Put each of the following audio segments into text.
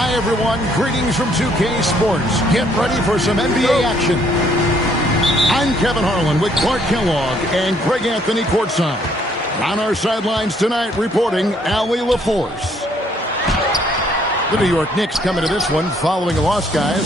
Hi, everyone. Greetings from 2K Sports. Get ready for some NBA action. I'm Kevin Harlan with Clark Kellogg and Greg Anthony courtside. On our sidelines tonight, reporting Allie LaForce. The New York Knicks coming to this one following a loss, guys.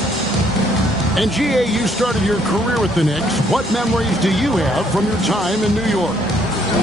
And GA, you started your career with the Knicks. What memories do you have from your time in New York?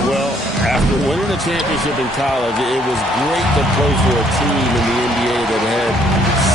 Well, after winning a championship in college, it was great to play for a team in the NBA that had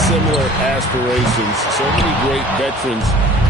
similar aspirations. So many great veterans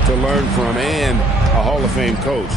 to learn from and a Hall of Fame coach.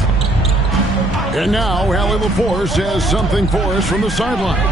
And now, Allie LaForce has something for us from the sideline.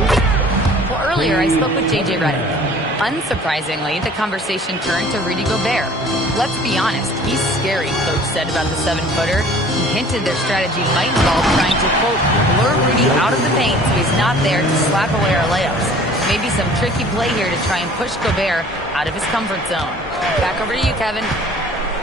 Well, earlier I spoke with J.J. Redick. Unsurprisingly, the conversation turned to Rudy Gobert. Let's be honest, he's scary, Coach said about the 7-footer. He hinted their strategy might involve trying to, quote, lure Rudy out of the paint so he's not there to slap away our layups. Maybe some tricky play here to try and push Gobert out of his comfort zone. Back over to you, Kevin.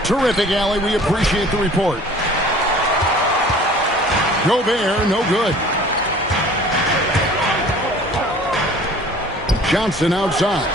Terrific, Allie. We appreciate the report. Gobert, no good. Johnson outside.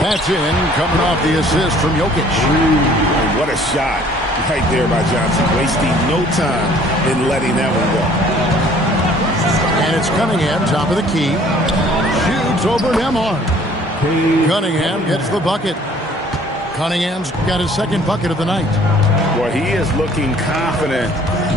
That's in, coming off the assist from Jokic. Ooh, what a shot right there by Johnson. Wasting no time in letting that one go. And it's Cunningham, top of the key. Shoots over Nembhard. Cunningham gets the bucket. Cunningham's got his second bucket of the night. Well, he is looking confident.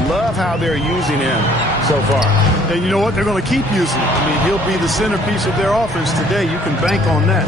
Love how they're using him so far. And you know what? They're going to keep using him. I mean, he'll be the centerpiece of their offense today. You can bank on that.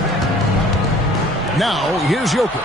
Now, here's Jokic.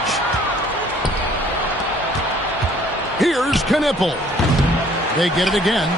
Here's Knipple. They get it again.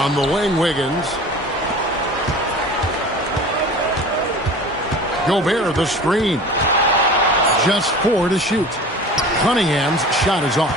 On the wing, Wiggins. Gobert, the screen. Just 4 to shoot. Cunningham's shot is off.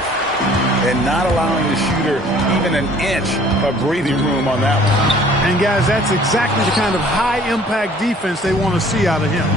And not allowing the shooter even an inch of breathing room on that one. And, guys, that's exactly the kind of high-impact defense they want to see out of him.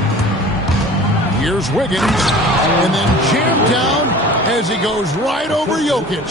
Here's Wiggins. And then jammed down as he goes right over Jokic.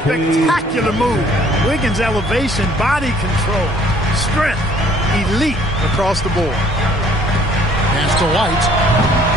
Spectacular move. Wiggins' elevation, body control, strength, elite across the board. Pass to White.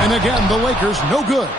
And again, the Lakers no good.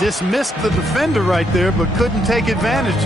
Dismissed the defender right there, but couldn't take advantage.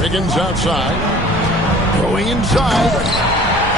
Wiggins outside. Going inside.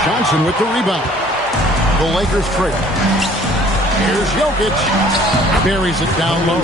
Johnson with the rebound. The Lakers trail. Here's Jokic. Buries it down low.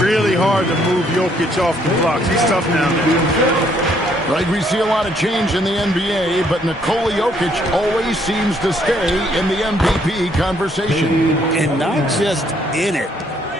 Really hard to move Jokic off the blocks. He's tough down there. Right, we see a lot of change in the NBA, but Nikola Jokic always seems to stay in the MVP conversation. And not just in it,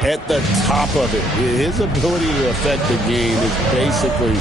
at the top of it. His ability to affect the game is basically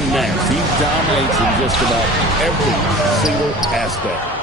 unmatched. He dominates in just about every single aspect.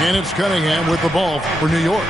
And it's Cunningham with the ball for New York.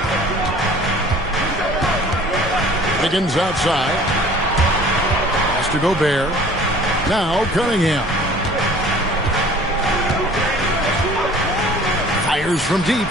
Wiggins outside. Has to Gobert. Now Cunningham. Fires from deep.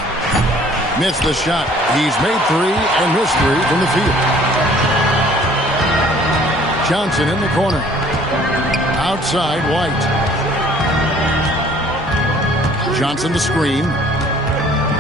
Missed the shot. He's made 3 and missed 3 from the field. Johnson in the corner. Outside, White. Johnson the screen.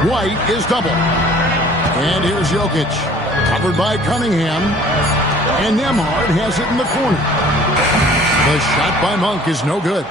White is double. And here's Jokic. Covered by Cunningham. And Nembhard has it in the corner. The shot by Monk is no good.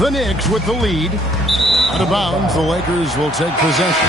The Knicks with the lead. Out of bounds, the Lakers will take possession.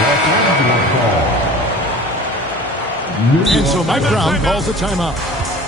And so Mike Brown calls a timeout.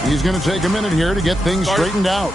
He's going to take a minute here to get things straightened out.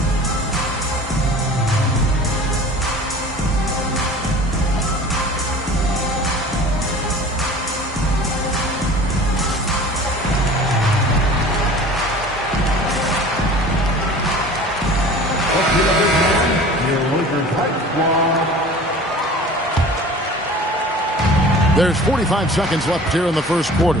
There's 45 seconds left here in the first quarter.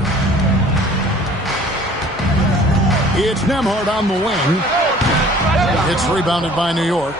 It's Nembhard on the wing. It's rebounded by New York.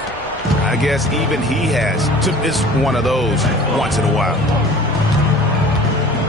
I guess even he has to miss one of those once in a while.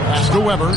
Pass to Weber.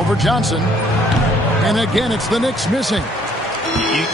Over Johnson. And again, it's the Knicks missing.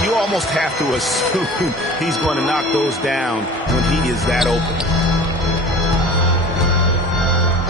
You almost have to assume he's going to knock those down when he is that open.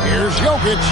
Here's Jokic.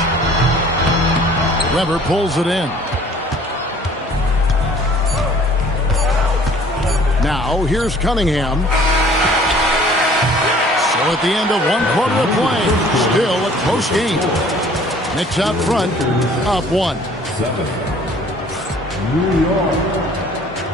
Weber pulls it in. Now, here's Cunningham. So at the end of one quarter of play, still a close game. Knicks out front, up 1. New York,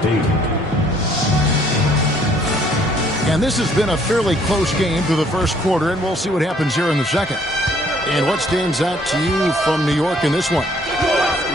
8. And this has been a fairly close game through the first quarter, and we'll see what happens here in the second. And what stands out to you from New York in this one?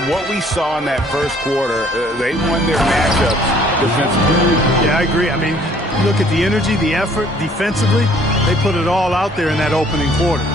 What we saw in that first quarter, they won their matchup defensively. Yeah, I agree. I mean, look at the energy, the effort defensively. They put it all out there in that opening quarter.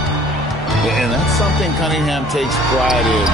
And that's something Cunningham takes pride in.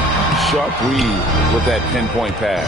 Sharp read with that pinpoint pass.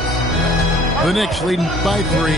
The Knicks leading by 3.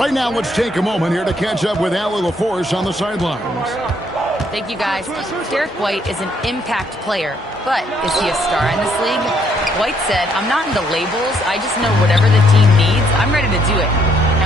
Right now, let's take a moment here to catch up with Allie LaForce on the sidelines. Thank you, guys. Derek White is an impact player, but is he a star in this league? White said, "I'm not into labels. I just know whatever the team needs, I'm ready to do it."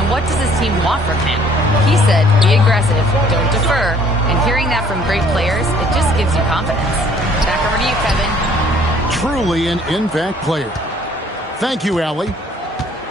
And what does his team want from him? He said, "Be aggressive, don't defer." And hearing that from great players, it just gives you confidence. Back over to you, Kevin. Truly an impact player. Thank you, Allie.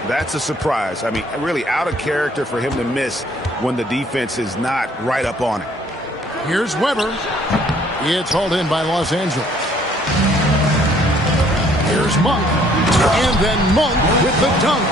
That's a surprise. I mean, really out of character for him to miss when the defense is not right up on it. Here's Weber. It's hauled in by Los Angeles. Here's Monk. And then Monk with the dunk.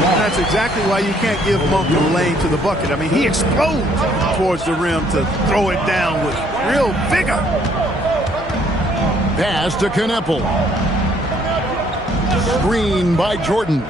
That's exactly why you can't give Monk the lane to the bucket. I mean, he explodes towards the rim to throw it down with real vigor. Pass to Kneppel. Screen by Jordan.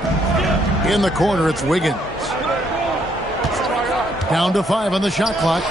In the corner, it's Wiggins. Down to 5 on the shot clock.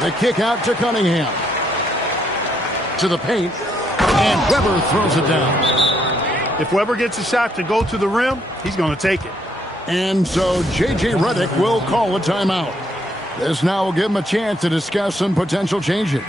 The kick out to Cunningham. To the paint. And Weber throws it down. If Weber gets a shot to go to the rim, he's going to take it. And so J.J. Redick will call a timeout. This now will give him a chance to discuss some potential changes.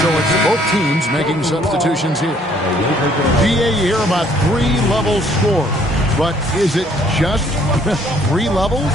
So it's both teams making substitutions here. GA, you hear about 3-level score. But is it just 3 levels?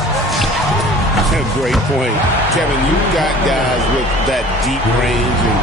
Great point. Kevin, you've got guys with that deep range, and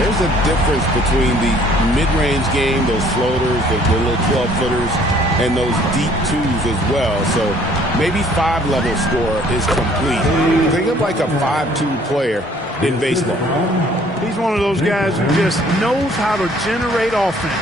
there's a difference between the mid-range game, those floaters, the little 12-footers, and those deep 2s as well. So maybe 5-level score is complete. Think of like a 5-2 player in baseball. He's one of those guys who just knows how to generate offense.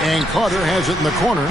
And Carter has it in the corner.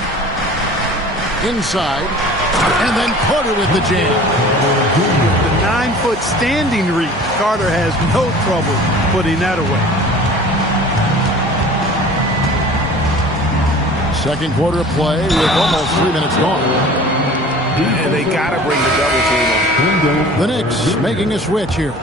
Inside. And then Carter with the jam. The 9-foot standing reach. Carter has no trouble putting that away. Second quarter of play with almost 3 minutes gone. And they got to bring the double team on. The Knicks making a switch here.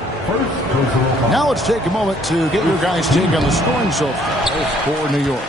Now let's take a moment to get your guys' take on the scoring so far for New York.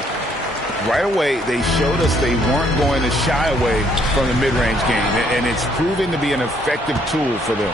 Right away, they showed us they weren't going to shy away from the mid-range game, and it's proven to be an effective tool for them.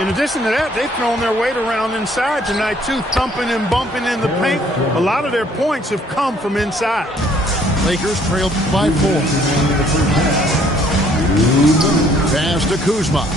In addition to that, they've thrown their weight around inside tonight, too, thumping and bumping in the paint. A lot of their points have come from inside. Lakers trailed by 4. Pass to Kuzma.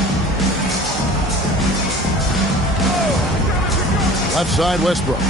Left side, Westbrook.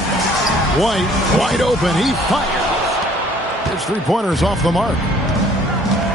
White, wide open. He fires. His 3-pointers off the mark.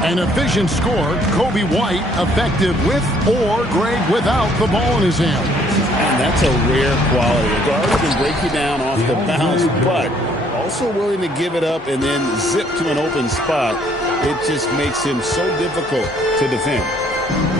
An efficient score. Kobe White effective with or Greg without the ball in his hand. And that's a rare quality. A guard who can break you down off the bounce, but also willing to give it up and then zip to an open spot. It just makes him so difficult to defend.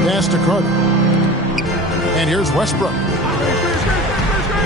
Pass to Carter. And here's Westbrook.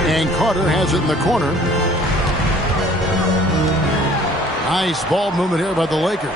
And Carter has it in the corner. Nice ball movement here by the Lakers.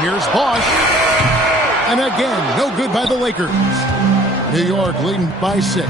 Here's Bosch. And again, no good by the Lakers. New York leading by 6.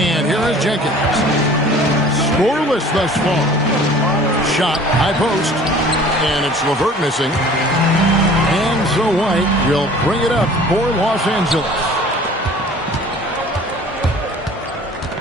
And here is Jenkins. Scoreless thus far. Shot, high post. And it's LeVert missing. And So White will bring it up for Los Angeles.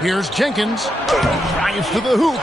Here's Jenkins. Drives to the hoop.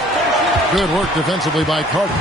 Good work defensively by Carter.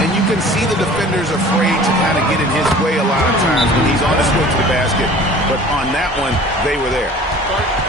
And you can see the defenders afraid to kind of get in his way a lot of times when he's on his way to the basket. But on that one, they were there.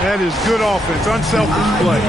That is good offense, unselfish play.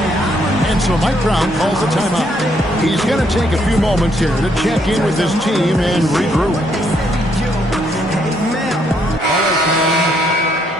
And so Mike Brown calls a timeout. He's going to take a few moments here to check in with his team and regroup.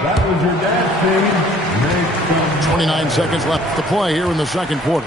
That was your dance team. 29 seconds left to play here in the second quarter.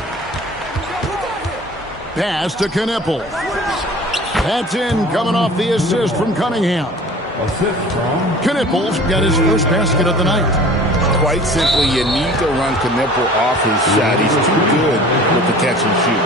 Pass to Knippel. That's in, coming off the assist from Cunningham. Assist from Knippel's got his first basket of the night. Quite simply, you need to run Knippel off his shot. He's too good with the catch and shoot.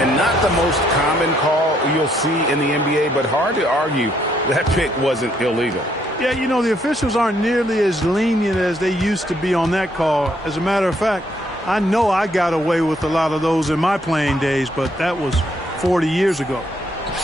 And not the most common call you'll see in the NBA, but hard to argue that pick wasn't illegal. Yeah, you know, the officials aren't nearly as lenient as they used to be on that call. As a matter of fact, I know I got away with a lot of those in my playing days, but that was 40 years ago.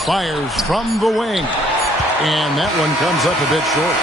Fires from the wing. And that one comes up a bit short.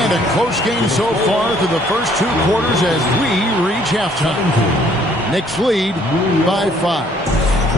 And a close game so far through the first two quarters as we reach halftime. Knicks lead by 5.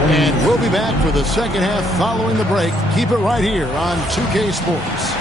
And we'll be back for the second half following the break. Keep it right here on 2K Sports.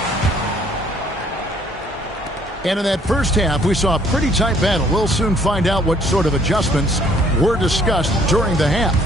And in that first half, we saw a pretty tight battle. We'll soon find out what sort of adjustments were discussed during the half.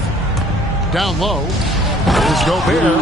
Down low, here's Gobert.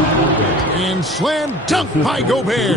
And slam dunk by Gobert.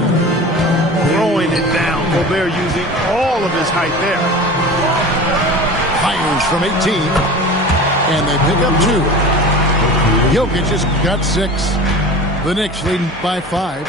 Throwing it down. Gobert using all of his height there. Fires from 18. And they pick up 2. Jokic just got 6. The Knicks leading by 5.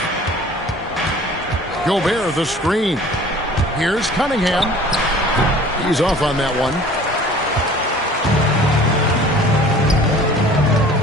Gobert the screen. Here's Cunningham. He's off on that one.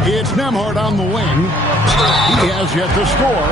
It's Nembhard on the wing. He has yet to score.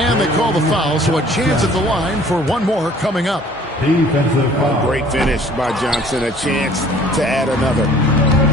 And they call the foul, so a chance at the line for one more coming up. defensive foul. Great finish by Johnson. A chance to add another.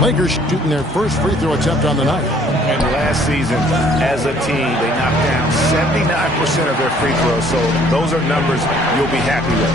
Lakers shooting their first free throw attempt on the night. And last season, as a team, they knocked down 79% of their free throws. So those are numbers you'll be happy with.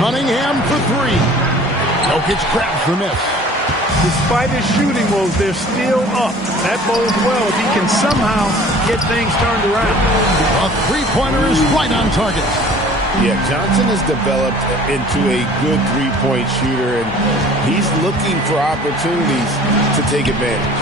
Cunningham for 3. Jokic grabs the miss. Despite his shooting woes, they're still up. That bodes well if he can somehow get things turned around. A three-pointer is right on target. Yeah, Johnson has developed into a good three-point shooter, and he's looking for opportunities to take advantage.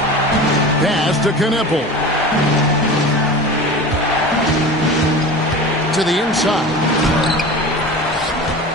Pass to Knippel. To the inside.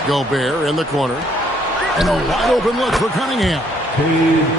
Gobert in the corner. And a wide-open look for Cunningham.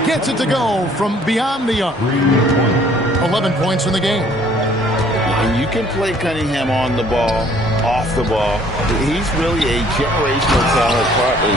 Gets it to go from beyond the arc. 11 points in the game. And you can play Cunningham on the ball, off the ball. He's really a generational talent partly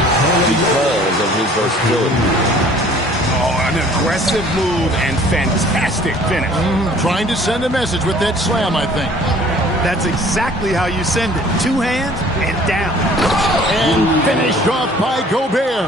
because of his versatility. Oh, an aggressive move and fantastic finish. Trying to send a message with that slam, I think. That's exactly how you send it. 2 hands and down. And finished off by Gobert.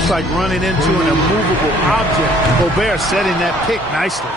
It's like running into an immovable object. Gobert setting that pick nicely.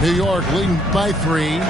New York leading by 3.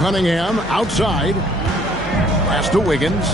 Cunningham outside. Pass to Wiggins.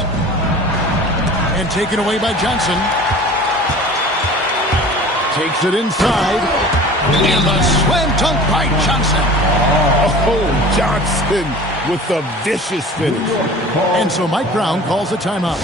And taken away by Johnson. Takes it inside. And the slam dunk by Johnson. Oh, Johnson with the vicious finish. And so Mike Brown calls a timeout.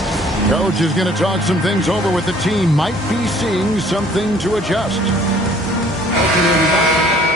Coach is going to talk some things over with the team. Might be seeing something to adjust.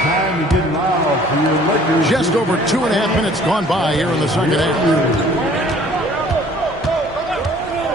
Time to get loud for your Lakers. Just over 2.5 minutes gone by here in the second half.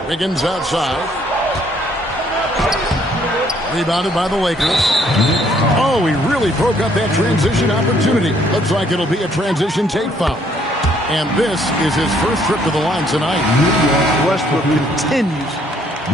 Wiggins outside. Rebounded by the Lakers. Oh, he really broke up that transition opportunity. Looks like it'll be a transition take foul. And this is his first trip to the line tonight. Westbrook continues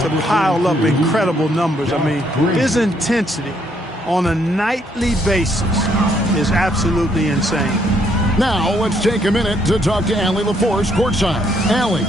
to pile up incredible numbers. I mean, his intensity on a nightly basis is absolutely insane. Now, let's take a minute to talk to Allie LaForce courtside. Allie.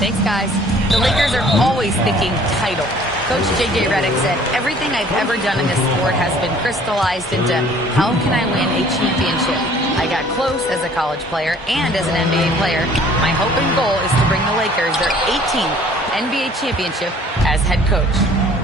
Thanks, guys. The Lakers are always thinking title. Coach J.J. Redick said, everything I've ever done in this sport has been crystallized into how can I win a championship. I got close as a college player and as an NBA player. My hope and goal is to bring the Lakers their 18th NBA championship as head coach.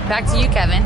Back to you, Kevin.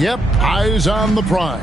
Yep, eyes on the prize.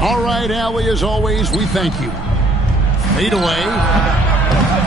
All right, Allie, as always, we thank you. Fade away.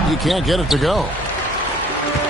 You can't get it to go.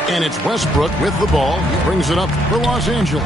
And it's Westbrook with the ball. He brings it up for Los Angeles.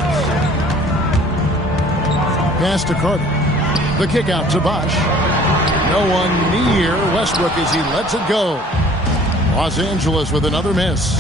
Pass to Carter. The kick out to Bosh. No one near Westbrook as he lets it go. Los Angeles with another miss.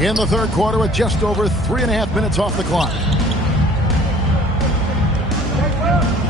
In the third quarter with just over 3.5 minutes off the clock.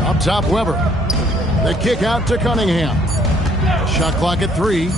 Up top, Weber. The kick out to Cunningham. Shot clock at 3.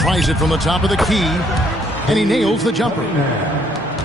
Tries it from the top of the key. And he nails the jumper.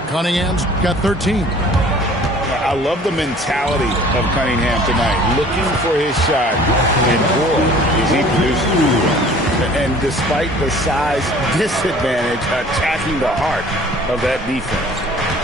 Cunningham's got 13. I love the mentality of Cunningham tonight. Looking for his shot. And boy, is he producing. And despite the size disadvantage, attacking the heart of that defense.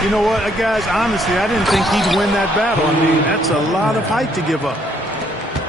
You know what, guys? Honestly, I didn't think he'd win that battle. I mean, that's a lot of height to give up.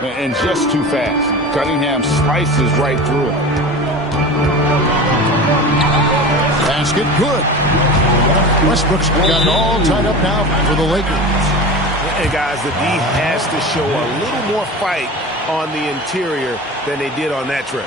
And just too fast. Cunningham slices right through it. Basket good. Westbrook's got it all tied up now for the Lakers. And guys, the D has to show a little more fight on the interior than they did on that trip.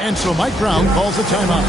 And so Mike Brown calls a timeout.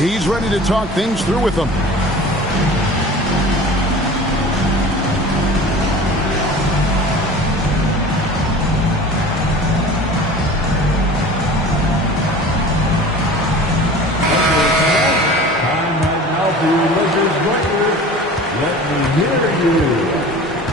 He's ready to talk things through with them.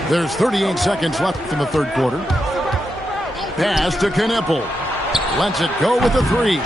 There's 38 seconds left in the third quarter. Pass to Knippel. Lets it go with the 3.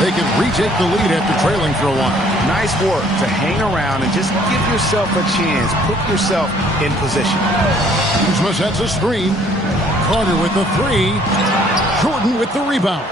They can retake the lead after trailing for a while. Nice work to hang around and just give yourself a chance. Put yourself in position. Kuzma sets a screen. Carter with the 3. Jordan with the rebound.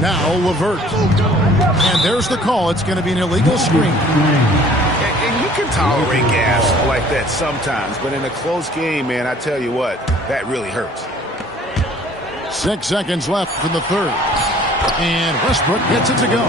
Now Levert. And there's the call. It's going to be an illegal screen. And you can tolerate gas like that sometimes, but in a close game, man, I tell you what, that really hurts. 6 seconds left in the third. And Westbrook gets it to go.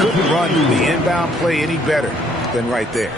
Couldn't run the inbound play any better than right there.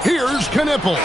Here's Knippel.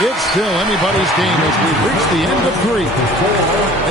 It's still anybody's game as we reach the end of 3.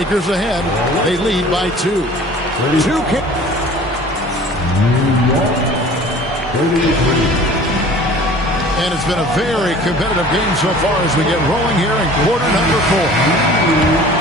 Lakers ahead. They lead by 2. 2 kick. And it's been a very competitive game so far as we get rolling here in quarter number 4.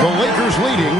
The Lakers leading.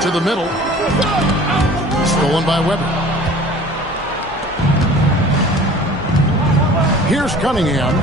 To the middle. Stolen by Weber. Here's Cunningham.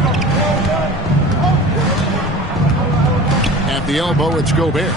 At the elbow, it's Gobert.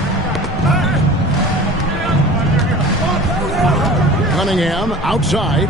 Cunningham outside.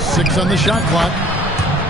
6 on the shot clock.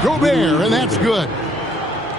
Gobert, and that's good.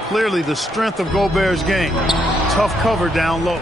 Clearly the strength of Gobert's game. Tough cover down low.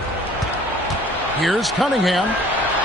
Here's Cunningham.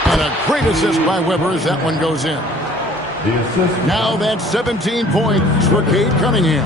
And a great assist by Weber as that one goes in. Now that's 17 points for Cade Cunningham.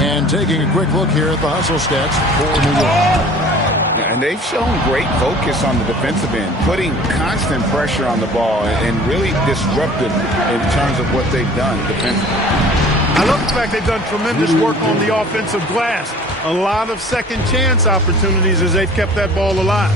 And taking a quick look here at the hustle stats for New York. And they've shown great focus on the defensive end, putting constant pressure on the ball and really disruptive in terms of what they've done defensively. I love the fact they've done tremendous work on the offensive glass. A lot of second chance opportunities as they've kept that ball alive.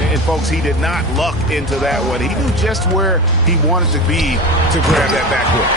And folks, he did not luck into that one. He knew just where he wanted to be to grab that backwood.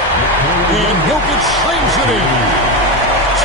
And Jokic slings it in.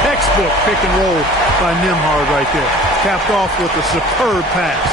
Textbook pick and roll by Nembhard right there. Capped off with a superb pass.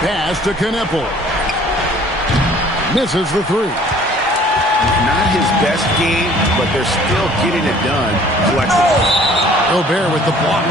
Pass to Knippel. Misses the 3. Not his best game, but they're still getting it done collectively. Gobert with the block.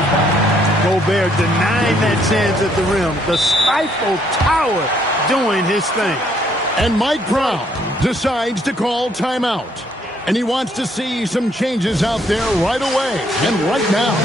Gobert denied that chance at the rim. The stifle tower doing his thing. And Mike Brown decides to call timeout. And he wants to see some changes out there right away and right now.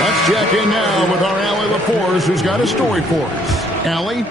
Let's check in now with our Allie LaForce, who's got a story for us. Allie?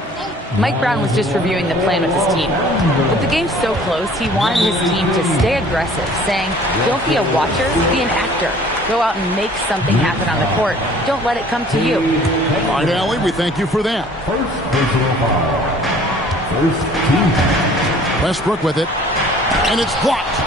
Mike Brown was just reviewing the plan with his team. With the game so close, he wanted his team to stay aggressive, saying, don't be a watcher, be an actor. Go out and make something happen on the court. Don't let it come to you. All right, Allie, we thank you for that. First personal foul. First team. Westbrook with it, and it's blocked.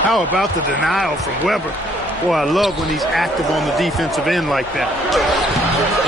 How about the denial from Weber? Boy, I love when he's active on the defensive end like that.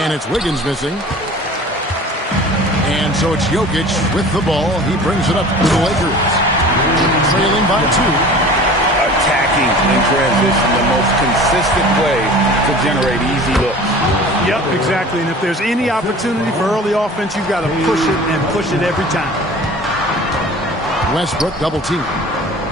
And it's Wiggins missing. And so it's Jokic with the ball. He brings it up to the Lakers. Trailing by 2. Attacking in transition, the most consistent way to generate easy looks. Yep, exactly. And if there's any opportunity for early offense, you've got to push it and push it every time. Westbrook double team.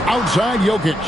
Outside Jokic.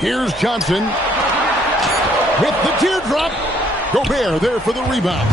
Here's Johnson with the teardrop. Gobert there for the rebound.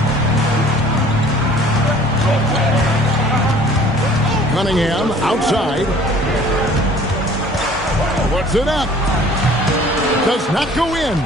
Cunningham outside. Puts it up. Does not go in.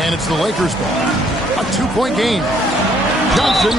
And it's the Lakers ball. A 2-point game. Johnson.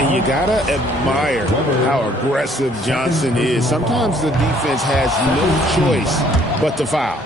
And you gotta admire how aggressive Johnson is. Sometimes the defense has no choice but to foul.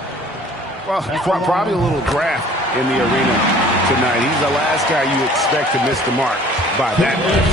Well, probably a little draft in the arena tonight. He's the last guy you expect to miss the mark by that much.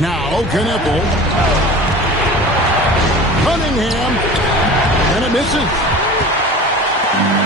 Now Knueppel. Cunningham. And it misses.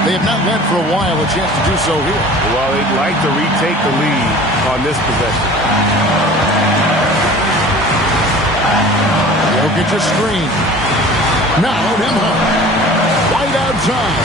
They have not led for a while, a chance to do so here. Well, they'd like to retake the lead on this possession. Jokic a screen. Now Nembhard. White outside.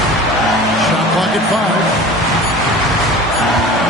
Shot clock at 5.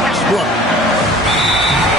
Westbrook.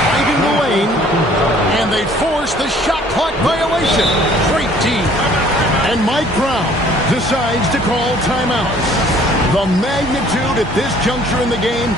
Driving the lane. And they force the shot clock violation. Great team. And Mike Brown decides to call timeout. The magnitude at this juncture in the game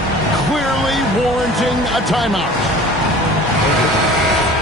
clearly warranting a timeout.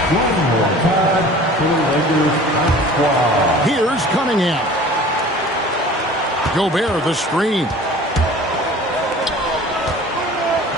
One more time for the Lakers squad. Here's Cunningham. Gobert the screen.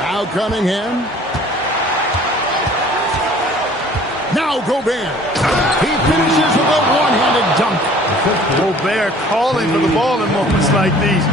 Now Cunningham. Now Gobert. He finishes with a one-handed dunk. Gobert calling for the ball in moments like these.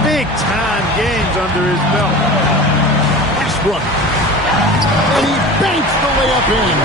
Big-time games under his belt. Westbrook. And he banks the layup in.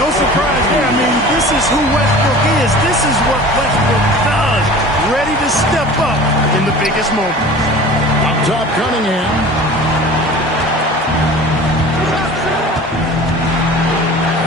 No surprise there. I mean, this is who Westbrook is. This is what Westbrook does. Ready to step up in the biggest moment. Up top, Cunningham.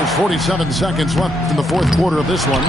There's 47 seconds left in the fourth quarter of this one.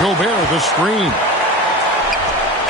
Gobert the screen.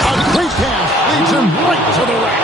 A great pass leads him right to the rack.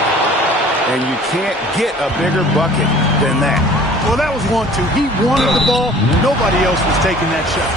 And you can't get a bigger bucket than that. Well, that was 1-2. He wanted the ball. Nobody else was taking that shot.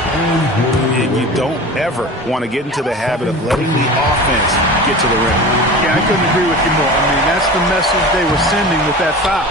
And you don't ever want to get into the habit of letting the offense get to the rim. Yeah, I couldn't agree with you more. I mean, that's the message they were sending with that foul.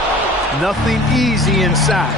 Nothing easy inside.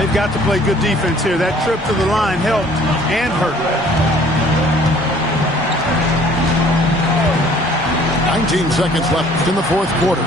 They've got to play good defense here. That trip to the line helped and hurt. 19 seconds left in the fourth quarter.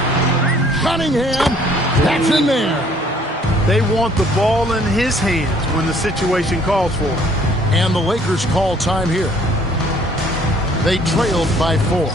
Cunningham, that's in there. They want the ball in his hands when the situation calls for it. And the Lakers call time here. They trailed by 4.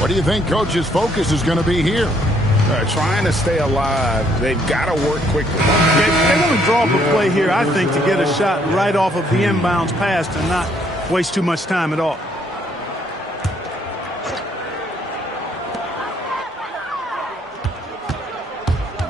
What do you think Coach's focus is going to be here? Trying to stay alive. They've got to work quickly. They want to draw up a play here, I think, to get a shot right off of the inbounds pass and not waste too much time at all.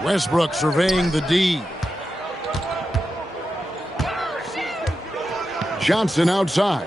Westbrook surveying the D. Johnson outside.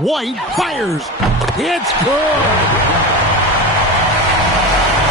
White fires. It's good.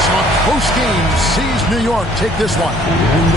So a Post game sees New York take this one.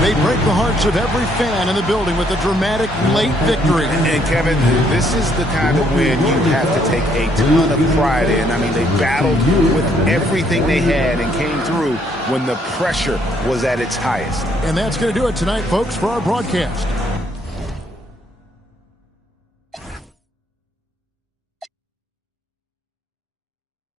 They break the hearts of every fan in the building with a dramatic late victory. And Kevin, this is the kind of win you have to take a ton of pride in. I mean, they battled with everything they had and came through when the pressure was at its highest. And that's going to do it tonight, folks, for our broadcast.